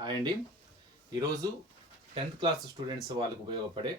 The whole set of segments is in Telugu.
హాయ్ అండి. ఈరోజు 10th క్లాస్ స్టూడెంట్స్ వాళ్ళకు ఉపయోగపడే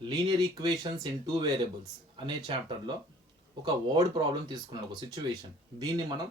linear equations in two variables అనే చాప్టర్లో ఒక వర్డ్ ప్రాబ్లం తీసుకున్నాను, ఒక సిచ్యువేషన్. దీన్ని మనం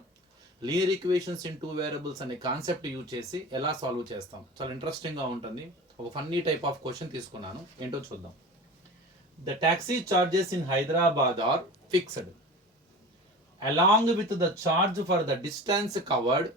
linear equations in two variables అనే కాన్సెప్ట్ యూజ్ చేసి ఎలా సాల్వ్ చేస్తాం, చాలా ఇంట్రెస్టింగ్గా ఉంటుంది. ఒక ఫన్నీ టైప్ ఆఫ్ క్వశ్చన్ తీసుకున్నాను, ఏంటో చూద్దాం. The taxi charges in Hyderabad are fixed along with the charge for the distance covered.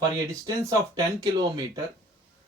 For a distance of 10 km,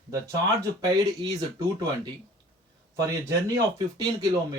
the charge paid is 220. For a journey of 15 km,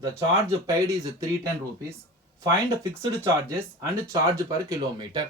the charge paid is 310 rupees. Find fixed charges and charge per kilometer.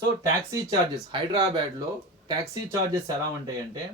So taxi charges, హైదరాబాద్లో ట్యాక్సీ చార్జెస్ ఎలా ఉంటాయంటే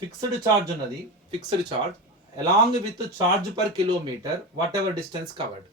ఫిక్స్డ్ ఛార్జ్ ఉన్నది, fixed charge along with charge per kilometre whatever distance covered.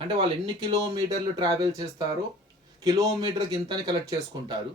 అంటే వాళ్ళు ఎన్ని కిలోమీటర్లు ట్రావెల్ చేస్తారో కిలోమీటర్కి ఇంతని కలెక్ట్ చేసుకుంటారు.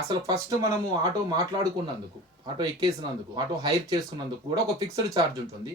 అసలు ఫస్ట్ మనము ఆటో మాట్లాడుకున్నందుకు, ఆటో ఎక్కేసినందుకు, ఆటో హైర్ చేసుకున్నందుకు కూడా ఒక ఫిక్స్డ్ ఛార్జ్ ఉంటుంది.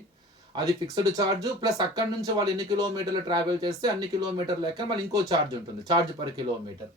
అది ఫిక్స్డ్ ఛార్జ్ ప్లస్ అక్కడి నుంచి వాళ్ళు ఎన్ని కిలోమీటర్లు ట్రావెల్ చేస్తే అన్ని కిలోమీటర్ల లెక్క మళ్ళీ ఇంకో ఛార్జ్ ఉంటుంది, ఛార్జ్ పర్ కిలోమీటర్.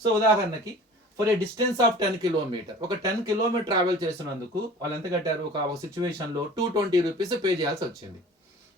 సో ఉదాహరణకి for a distance of 10 kilometre, ఒక 10 కిలోమీటర్ ట్రావెల్ చేసినందుకు వాళ్ళు ఎంత కట్టారు, ఒక సిచ్యువేషన్లో 220 రూపీస్ పే చేయాల్సి వచ్చింది.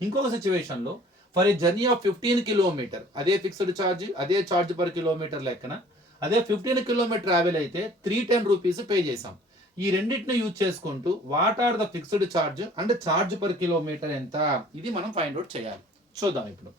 ఇంకొక సిచ్యువేషన్లో for a journey of 15 kilometre, అదే ఫిక్స్డ్ ఛార్జ్, అదే ఛార్జ్ పర్ కిలోమీటర్ లెక్కన, అదే 15 కిలోమీటర్ ట్రావెల్ అయితే 310 రూపీస్ పే చేసాం. ఈ రెండింటిని యూజ్ చేసుకుంటూ what are the fixed charge and charge per kilometre ఎంత, ఇది మనం ఫైండ్ అవుట్ చేయాలి. చూద్దాం. ఇప్పుడు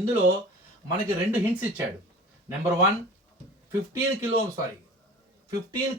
ఇందులో మనకి రెండు హింట్స్ ఇచ్చాడు. నెంబర్ 1, 15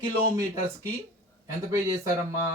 కిలోమీటర్స్కి ఎంత పే చేశారమ్మా,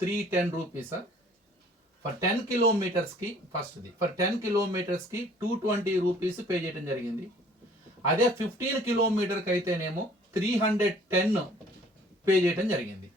310 రూపీసా. ఫర్ 10 కిలోమీటర్స్కి ఫస్ట్ది, ఫర్ 10 కిలోమీటర్స్కి 220 రూపీస్ పే చేయడం జరిగింది. అదే 15 కిలోమీటర్కి అయితేనేమో 310 పే చేయడం జరిగింది.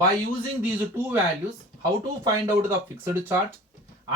By using these two values how to find out the fixed charge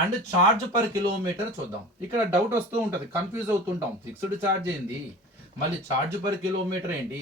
and charge per kilometre చూద్దాం. ఇక్కడ డౌట్ వస్తూ ఉంటుంది, కన్ఫ్యూజ్ అవుతుంటాం. ఫిక్స్డ్ ఛార్జ్ ఏంది, మళ్ళీ ఛార్జ్ పర్ కిలోమీటర్ ఏంటి,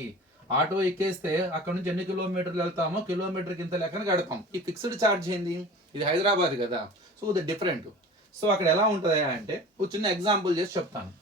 ఆటో ఎక్కేస్తే అక్కడ నుంచి ఎన్ని కిలోమీటర్లు వెళ్తామో కిలోమీటర్కి ఇంత లెక్కన కడతాం. ఈ ఫిక్స్డ్ ఛార్జ్ ఏంది, ఇది హైదరాబాద్ కదా, సో ఇది డిఫరెంట్. సో అక్కడ ఎలా ఉంటుంది అంటే ఒక చిన్న ఎగ్జాంపుల్ చేసి చెప్తాను.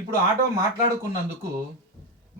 ఇప్పుడు ఆటో మాట్లాడుకున్నందుకు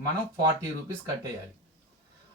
మనం 40 రూపీస్ కట్టేయాలి.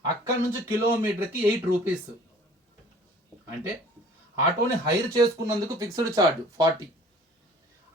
అక్కడ నుంచి కిలోమీటర్కి 8 రూపీస్. అంటే ఆటోని హైర్ చేసుకున్నందుకు ఫిక్స్డ్ ఛార్జ్ 40.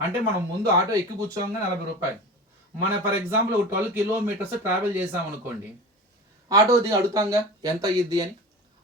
అంటే మనం ముందు ఆటో ఎక్కి కూర్చోగా 40 రూపాయలు. మన ఫర్ ఎగ్జాంపుల్ ఒక 12 కిలోమీటర్స్ ట్రావెల్ చేసామనుకోండి, ఆటోది అడుగుతాంగా ఎంత అయ్యిద్ది అని.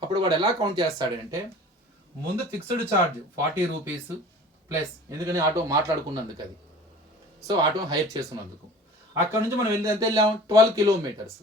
అప్పుడు వాడు ఎలా కౌంట్ చేస్తాడంటే ముందు ఫిక్స్డ్ ఛార్జ్ 40 రూపీస్ ప్లస్, ఎందుకని ఆటో మాట్లాడుకున్నందుకు అది, సో ఆటో హైర్ చేసినందుకు. అక్కడ నుంచి మనం ఎంత వెళ్ళాము, 12 కిలోమీటర్స్.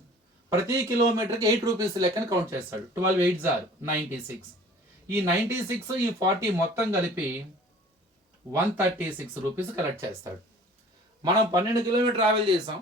ప్రతి కిలోమీటర్కి 8 రూపీస్ లెక్కన కౌంట్ చేస్తాడు. 12 8 96. ఈ 96 ఈ 40 మొత్తం కలిపి 136 రూపీస్ కలెక్ట్ చేస్తాడు. మనం 12 కిలోమీటర్ ట్రావెల్ చేసాం,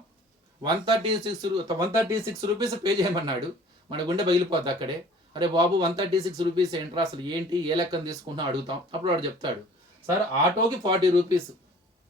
136 రూపీస్ పే చేయమన్నాడు. మన గుండె పగిలిపోద్ది అక్కడే. అరే బాబు 136 రూపీస్ ఏంట్రా, అసలు ఏంటి, ఏ లెక్కన తీసుకుంటున్నా అడుగుతాం. అప్పుడు వాడు చెప్తాడు, సార్ ఆటోకి 40 రూపీస్,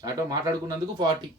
ఆటో మాట్లాడుకున్నందుకు 40.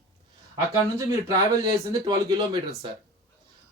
అక్కడ నుంచి మీరు ట్రావెల్ చేసింది 12 కిలోమీటర్స్ సార్,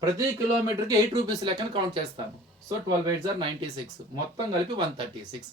ప్రతి కిలోమీటర్కి 8 రూపీస్ లెక్కన కౌంట్ చేస్తాను. సో 12 8 96, మొత్తం కలిపి 136.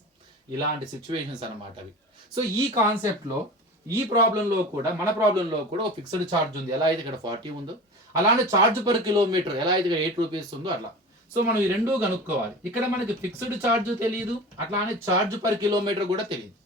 ఇలాంటి సిచ్యువేషన్స్ అనమాట అవి. సో ఈ కాన్సెప్ట్లో, ఈ ప్రాబ్లంలో కూడా, మన ప్రాబ్లంలో కూడా ఒక ఫిక్స్డ్ ఛార్జ్ ఉంది. ఎలా అయితే ఇక్కడ 40 ఉందో, అలానే ఛార్జ్ పర్ కిలోమీటర్ ఎలా అయితే ఇక్కడ 8 రూపీస్ ఉందో అట్లా. సో మనం ఈ రెండూ కనుక్కోవాలి. ఇక్కడ మనకి ఫిక్స్డ్ ఛార్జ్ తెలియదు, అట్లానే ఛార్జ్ పర్ కిలోమీటర్ కూడా తెలియదు.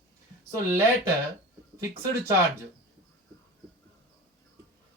So let fixed charge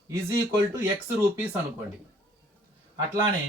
is equal to X rupees అనుకోండి. అట్లానే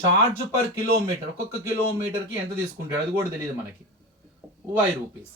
ఛార్జ్ పర్ కిలోమీటర్, ఒక్కొక్క కిలోమీటర్కి ఎంత తీసుకుంటాడు అది కూడా తెలియదు మనకి, వై రూపీస్.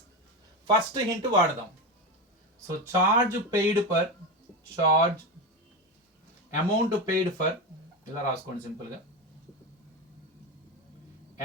ఫస్ట్ హింట్ వాడదాం. So charge paid per, charge amount paid for, ఇలా రాసుకోండి సింపుల్గా,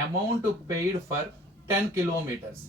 amount paid for 10 kilometres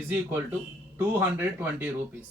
is equal to 220 rupees.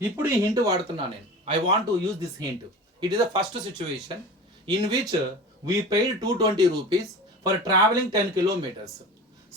ఇప్పుడు ఈ హింట్ వాడుతున్నా నేను. I want to use this hint. It is the first situation in which we paid 220 rupees for travelling 10 kilometres.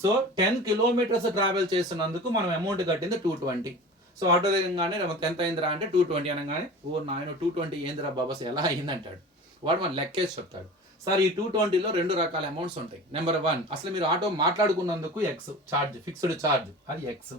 So 10 kilometres travel చేసినందుకు మనం అమౌంట్ కట్టింది 220. సో ఆటో దిగంగానే ఎంత అయిందిరా అంటే 220 అనగానే, ఓ నాయన 220 ఏందిరా బాబాస్ ఎలా అయింది అంటాడు. వాడు మన లెక్కేసి చెప్తాడు. సార్ ఈ 220లో 2 రకాల అమౌంట్స్ ఉంటాయి. నెంబర్ 1, అసలు మీరు ఆటో మాట్లాడుకున్నందుకు ఎక్స్ ఛార్జ్, ఫిక్స్డ్ ఛార్జ్, అది ఎక్స్.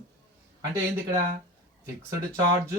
అంటే ఏంది ఇక్కడ, ఫిక్స్డ్ ఛార్జ్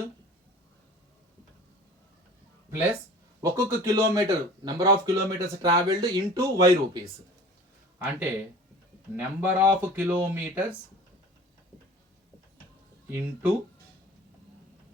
ప్లస్ ఒక్కొక్క kilometre number of kilometres travelled into y rupees, అంటే number of kilometres into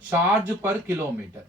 charge per kilometre,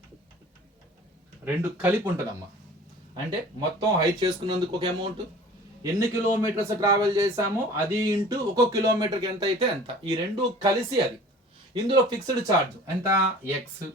రెండు కలిపి ఉంటుందమ్మా. అంటే మొత్తం హైట్ చేసుకున్నందుకు ఒక అమౌంట్, ఎన్ని కిలోమీటర్స్ ట్రావెల్ చేసామో అది ఇంటూ ఒక్కొక్క కిలోమీటర్కి ఎంత అయితే ఎంత, ఈ రెండు కలిసి అది. ఇందులో ఫిక్స్డ్ ఛార్జ్ ఎంత, ఎక్స్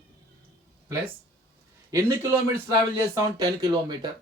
ప్లస్ ఎన్ని కిలోమీటర్స్ ట్రావెల్ చేస్తాం 10 కిలోమీటర్,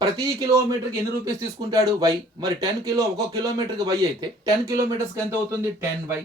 ప్రతి కిలోమీటర్కి ఎన్ని రూపీస్ తీసుకుంటాడు వై, మరి 10 ఒక్కొక్క కిలోమీటర్కి వై అయితే 10 కిలోమీటర్స్కి ఎంత అవుతుంది 10y,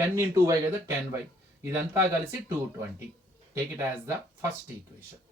10 ఇంటూ వై కదా 10y, ఇదంతా కలిసి 220. Take it as the first equation.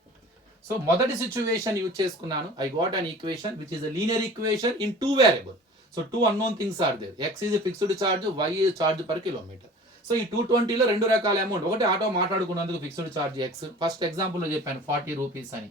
So మొదటి సిచ్యువేషన్ యూజ్ చేసుకున్నాను. I got an equation which is a linear equation in 2 variable. So 2 unknown things are there. X is fixed charge, y is charge per kilometre. So ఈ 220లో రెండు రకాల అమౌంట్. ఒకటి ఆటో మాట్లాడుకున్నందుకు ఫిక్స్డ్ ఛార్జ్ ఎక్స్, ఫస్ట్ ఎగ్జాంపుల్లో చెప్పాను 40 రూపీస్ అని.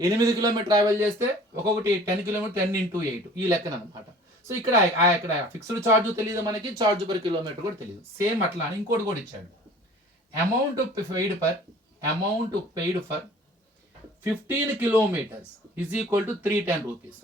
8 కిలోమీటర్ ట్రావెల్ చేస్తే ఒక్కొక్కటి 10 కిలోమీటర్ 10 ఇంటూ 8 ఈ లెక్కన అనమాట. సో ఇక్కడ ఫిక్స్డ్ ఛార్జ్ తెలియదు మనకి, ఛార్జ్ పర్ కిలోమీటర్ కూడా తెలియదు. సేమ్ అట్లా అని ఇంకోటి కూడా ఇచ్చాడు, amount paid for 15 kilometres is equal to 310 rupees.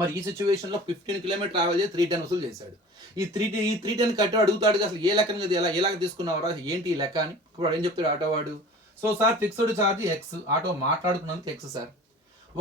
మరి ఈ సిచ్యువేషన్లో 15 కిలోమీటర్ ట్రావెల్ చేసి 310 వసూలు చేశాడు. ఈ 310 కట్టి అడుగుతాడు అసలు ఏ లెక్కన కదా, ఎలా తీసుకున్నావరా ఏంటి ఈ లెక్క అని. ఇప్పుడు ఏం చెప్తాడు ఆటో వాడు, so sir fixed charge x, auto మాట్లాడుకున్నందుకు ఎక్స్ సార్,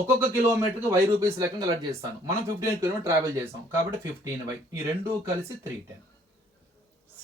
ఒక్కొక్క కిలోమీటర్కి వై రూపీస్ లెక్క కలెక్ట్ చేస్తాను. మనం 15 కిలోమీటర్ ట్రావెల్ చేసాం కాబట్టి 15y, ఈ రెండు కలిసి 310.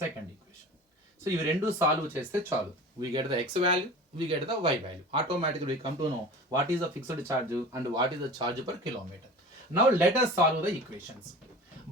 Second equation. సో ఇవి రెండు సాల్వ్ చేస్తే చాలు. We get the x value, we get the y value. Automatically we come to know what is the fixed charge and what is the charge per kilometer. Now let us solve the equations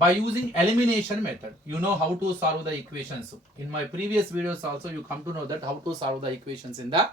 by using elimination method. You know how to solve the equations. In my previous videos also you come to know that how to solve the equations in the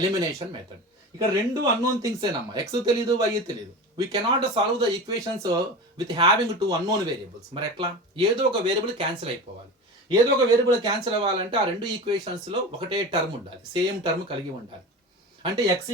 elimination method. ఇక్కడ రెండు అన్నోన్ థింగ్స్ ఏనమ్మా, ఎక్స్ తెలీదు వై తెలీదు. We cannot solve the equations with having 2 unknown variables. మరి ఎట్లా, ఏదో ఒక వేరియబుల్ క్యాన్సిల్ అయిపోవాలి. ఏదో ఒక వేరియబుల్ క్యాన్సిల్ అవ్వాలంటే ఆ రెండు ఈక్వేషన్స్లో ఒకటే టర్మ్ ఉండాలి, సేమ్ టర్మ్ కలిగి ఉండాలి. అంటే ఎక్స్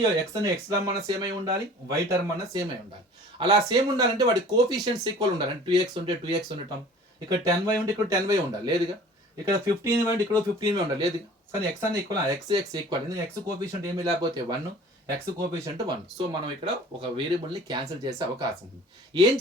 టర్మ్ అన్న సేమ్ అయి ఉండాలి, వై టర్మ్ అన్న సేమ్ అయి ఉండాలి. అలా సేమ్ ఉండాలంటే వాటి కోఫిషియంట్స్ ఈక్వల్ ఉండాలి. అంటే 2x ఉంటే 2x ఉండటం, ఇక్కడ 10y ఉంటే ఇక్కడ 10y ఉండాలి లేదుగా, ఇక్కడ 15y ఉంటే ఇక్కడ 15y ఉండాలి లేదుగా. కానీ ఎక్స్ అన్న ఈక్వల్, ఎక్స్ ఈక్వల్, ఎందుకంటే ఎక్స్ కోఫిషియంట్ ఏమీ లేకపోతే 1, ఎక్స్ కోఫిషియంట్ 1. సో మనం ఇక్కడ ఒక వేరియబుల్ని క్యాన్సిల్ చేసే అవకాశం ఉంది. ఏం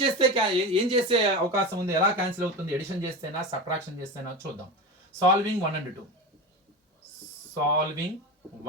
చేసే అవకాశం ఉంది, ఎలా క్యాన్సిల్ అవుతుంది, ఎడిషన్ చేస్తేనా సబ్ట్రాక్షన్ చేస్తేనా చూద్దాం. Solving 1 and 2. Solving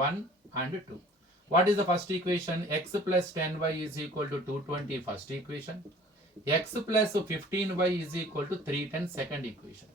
1 and 2. What is the first equation? X plus 10y is equal to 220 first equation. X plus 15y is equal to 310 second equation.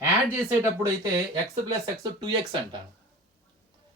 Add చేసేటప్పుడు అయితే x plus x 2x అంటాను.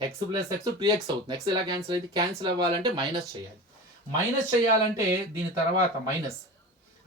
x plus x 2x అవుతుంది. x ఎలా క్యాన్సిల్ అయితే, క్యాన్సిల్ అవ్వాలంటే మైనస్ చేయాలి. మైనస్ చేయాలంటే దీని తర్వాత మైనస్,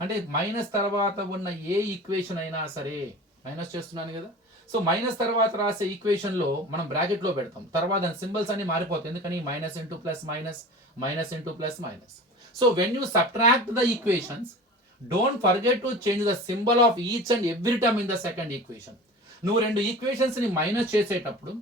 అంటే మైనస్ తర్వాత ఉన్న ఏ ఈక్వేషన్ అయినా సరే, మైనస్ చేస్తున్నాను కదా, సో మైనస్ తర్వాత రాసే ఈక్వేషన్ లో మనం బ్రాకెట్ లో పెడతాం, తర్వాత సింబల్స్ అన్ని మారిపోతాయి. ఎందుకని minus into plus minus, minus into plus minus. So when you subtract the equations, don't forget to change the symbol of each and every term in the second equation. నువ్వు రెండు ఈక్వేషన్స్ ని మైనస్ చేసేటప్పుడు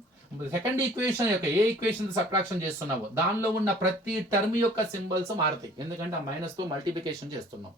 సెకండ్ ఈక్వేషన్ యొక్క ఏ ఈక్వేషన్ సబ్ట్రాక్షన్ చేస్తున్నావో దానిలో ఉన్న ప్రతి టర్మ్ యొక్క సింబల్స్ మారుతాయి, ఎందుకంటే ఆ మైనస్ తో మల్టిప్లికేషన్ చేస్తున్నాం.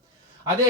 అదే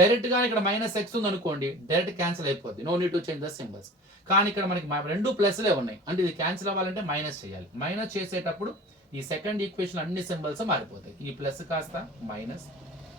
డైరెక్ట్ గా ఇక్కడ మైనస్ ఎక్స్ ఉంది అనుకోండి, డైరెక్ట్ క్యాన్సిల్ అయిపోద్ది, no need to change the symbols. కానీ ఇక్కడ మనకి రెండు ప్లస్లే ఉన్నాయి, అంటే ఇది క్యాన్సిల్ అవ్వాలంటే మైనస్ చేయాలి. మైనస్ చేసేటప్పుడు ఈ సెకండ్ ఈక్వేషన్ అన్ని సింబల్స్ మారిపోతాయి. ఈ ప్లస్ కాస్త మైనస్,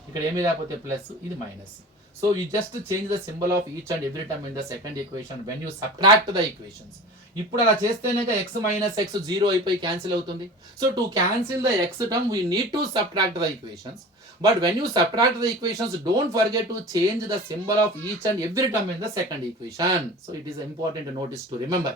ఇక్కడ ఏమీ లేకపోతే ప్లస్, ఇది minus. So you just change the symbol of each and every term in the second equation when you subtract the equations. ఇప్పుడు అలా చేస్తేనే ఎక్స్ మైనస్ ఎక్స్ 0 అయిపోయి క్యాన్సిల్ అవుతుంది. So to cancel the X term we need to subtract the equations. But when you subtract the equations, don't forget to change the symbol of each and every term in the second equation. So it is important to notice to remember.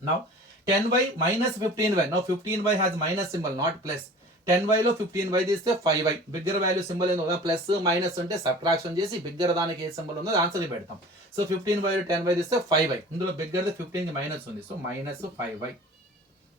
Now 10y minus 15y. Now 15y has minus symbol, not plus. 10y లో 15y తీస్తే 5y. బిగ్గర్ వాల్యూ సింబల్ ఏందో ప్లస్ మైనస్ అంటే సబ్ట్రాక్షన్ చేసి బిగ్గర్ దానికి ఏ సింబల్ ఉందో ఆన్సర్ పెడతాం. సో 15y 10y తీస్తే 5y. ఇందులో బిగ్గర్ 15 కి మైనస్ ఉంది, so minus 5y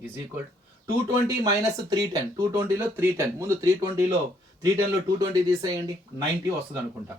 is equal 220 minus 310. 220 లో 310, ముందు 320లో 310 లో 220 తీసేయండి, 90 వస్తుంది అనుకుంటా.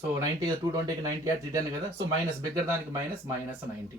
సో 90 220కి 90 310 కదా, సో మైనస్ బిగ్గర్ దానికి minus 90.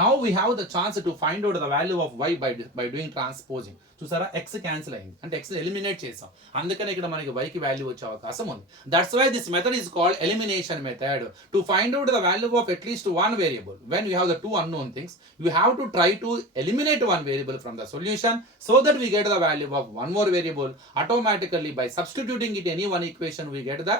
Now we have the chance to find out the value of y by doing transposing. చూసారా x క్యాన్సిల్ అయింది అంటే x ఎలిమినేట్ చేసాం, అందుకని ఇక్కడ మనకి y కి వాల్యూ వచ్చే అవకాశం ఉంది. That's why this method is called elimination method. To find out the value of at least one variable when you have the two unknown things, you have to try to eliminate one variable from the solution so that we get the value of one more variable. Automatically by substituting it any one equation we get the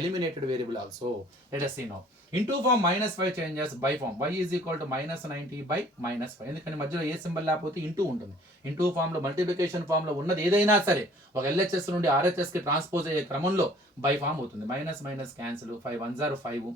eliminated variable also. Let us see now. Into form minus 5 changes by form y is equal to minus 90 by minus 5. ఎందుకంటే మధ్యలో ఏ సింబల్ లేకపోతే ఇంటూ ఉంటుంది. ఇంటూ ఫామ్ లో మల్టిప్లికేషన్ ఫామ్ లో ఉన్నది ఏదైనా సరే ఒక LHS నుండి RHS కి ట్రాన్స్పోజ్ అయ్యే క్రమంలో బై ఫామ్ అవుతుంది. మైనస్ మైనస్ క్యాన్సిల్, 5 1 0 5,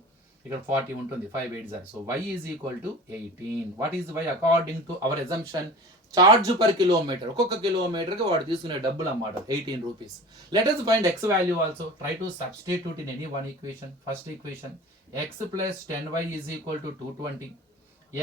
ఇక్కడ 40 ఉంటుంది, 5 8 0. So y is equal to 18. What is y according to our assumption? Charge per kilometre, ఒక్కొక్క కిలోమీటర్ కి వాడు తీసుకునే డబ్బులు అన్నమాట 18 rupees. Let us find x value also. Try to substitute in any one equation. First equation x plus 10y is equal to 220.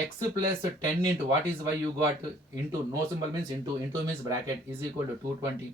x plus 10 into what is y you got? Into, no symbol means into means bracket, is equal to 220.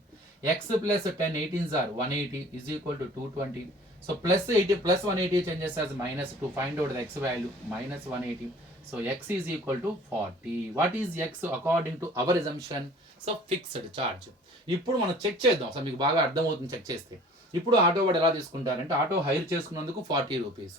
x plus 10 18s are 180 is equal to 220. So plus 80 plus 180 changes as minus. To find out the x value, minus 180. So x is equal to 40. What is x according to our assumption? So fixed charge. ఇప్పుడు మనం చెక్ చేద్దాం, అసలు మీకు బాగా అర్థమవుతుంది చెక్ చేస్తే. ఇప్పుడు ఆటో వాడు ఎలా తీసుకుంటారంటే, ఆటో హైర్ చేసుకున్నందుకు 40 రూపీస్,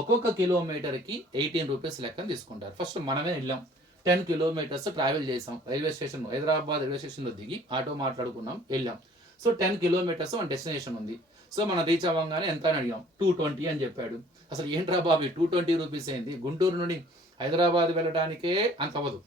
ఒక్కొక్క కిలోమీటర్కి 18 రూపీస్ లెక్కన తీసుకుంటారు. ఫస్ట్ మనమే వెళ్ళాం, 10 కిలోమీటర్స్ ట్రావెల్ చేసాం, రైల్వే స్టేషన్ హైదరాబాద్ రైల్వే స్టేషన్లో దిగి ఆటో మాట్లాడుకున్నాం, వెళ్ళాం. సో 10 కిలోమీటర్స్ మన డెస్టినేషన్ ఉంది. సో మనం రీచ్ అవ్వగానే ఎంత అని అడిగాం, 220 అని చెప్పాడు. అసలు ఏంట్రా బాబు 220 రూపీస్ ఏంది, గుంటూరు నుండి హైదరాబాద్ వెళ్ళడానికే అంత అవ్వదు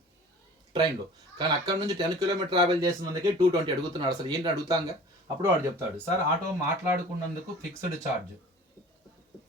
ట్రైన్లో, కానీ అక్కడ నుంచి 10 కిలోమీటర్ ట్రావెల్ చేసినందుకే 220 అడుగుతున్నాడు. అసలు ఏంటి అడుగుతాంగా? అప్పుడు వాడు చెప్తాడు, సార్ ఆటో మాట్లాడుకున్నందుకు ఫిక్స్డ్ ఛార్జ్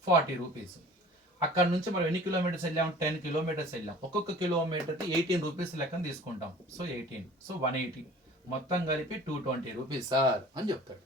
40 రూపీస్. అక్కడ నుంచి మనం ఎన్ని కిలోమీటర్స్ వెళ్ళాం? 10 కిలోమీటర్స్ వెళ్ళాం. ఒక్కొక్క కిలోమీటర్కి 18 రూపీస్ లెక్కన తీసుకుంటాం. సో 18, సో 180, మొత్తం కలిపి 220 రూపీస్ సార్ అని చెప్తాడు.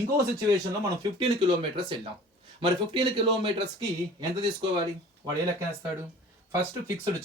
ఇంకో సిచ్యువేషన్లో మనం 15 కిలోమీటర్స్ వెళ్ళాం. మరి 15 కిలోమీటర్స్కి ఎంత తీసుకోవాలి? వాడు ఏ లెక్క వేస్తాడు? ఫస్ట్ ఫిక్స్డ్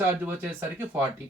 ఛార్జ్ వచ్చేసరికి 40.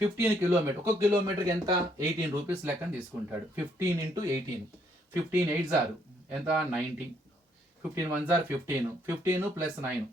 15 కిలోమీటర్, ఒక్కొక్క కిలోమీటర్కి ఎంత? 18 రూపీస్ లెక్కన తీసుకుంటాడు. 15 into 18, 15 8 0 ఎంత? 90. 15 1 0 15, 15 plus 9,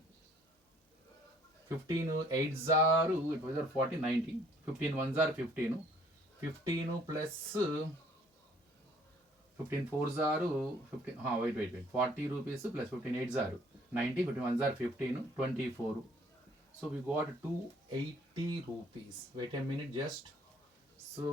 15 8 0 it was 40 90, 15 1 0 15, 15 plus 15 4 0 15, wait 40 rupees plus 15 8 0 90, 15 1 0 15, 24. So we got 280 rupees. Wait a minute just. So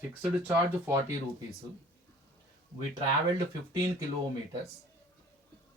fixed charge 40 rupees. We traveled 15 kilometers.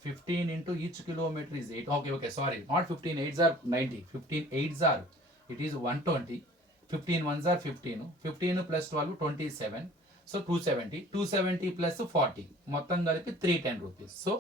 15 into each kilometer is 8. Okay, sorry, not 15 8s are 90. 15 8s are, it is 120. 15 1s are 15. 15 plus 12 27. So 270. 270 plus 40. మొత్తం కలిపి 310 rupees. So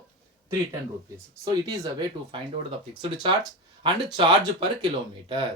310 rupees. So it is a way to find out the fixed charge and charge per kilometer.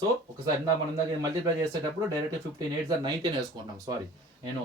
So ఒకసారి మనం మల్టిప్లై చేసేటప్పుడు డైరెక్ట్ 15 8s are 19 వేసుకుంటున్నాం. సారీ, నేను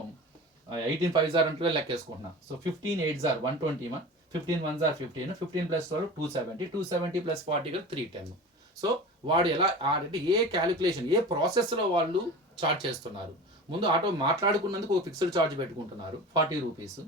18 5s are అంటే లెక్క వేసుకుంటున్నా. So 15 8s are 120, 15 1s are 15, 15 plus 12 270, 270 plus 40 310. So వాడు ఎలా అంటే ఏ క్యాలిక్యులేషన్ ఏ ప్రాసెస్లో వాళ్ళు చార్జ్ చేస్తున్నారు? ముందు ఆటో మాట్లాడుకున్నందుకు ఒక ఫిక్స్డ్ ఛార్జ్ పెట్టుకుంటున్నారు 40 రూపీస్.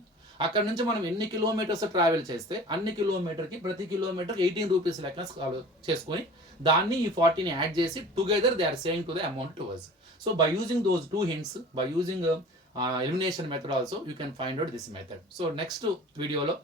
అక్కడ నుంచి మనం ఎన్ని కిలోమీటర్స్ ట్రావెల్ చేస్తే అన్ని కిలోమీటర్కి ప్రతి కిలోమీటర్కి 18 రూపీస్ లెక్క చేసుకొని దాన్ని ఈ 40ని యాడ్ చేసి together they are saying to the amount to us. So by using those two hints, by using elimination method also you can find out this method. So next వీడియోలో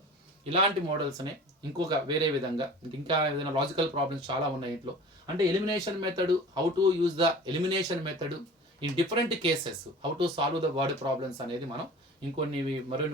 ఇలాంటి మోడల్స్నే ఇంకొక వేరే విధంగా, ఇంకా ఏదైనా లాజికల్ ప్రాబ్లమ్స్ చాలా ఉన్నాయి ఇంట్లో, అంటే elimination method, how to use the elimination method in different cases, how to solve the word problems అనేది మనం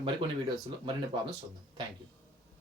మరికొన్ని వీడియోస్లో మరిన్ని ప్రాబ్లమ్స్ చూద్దాం. Thank you.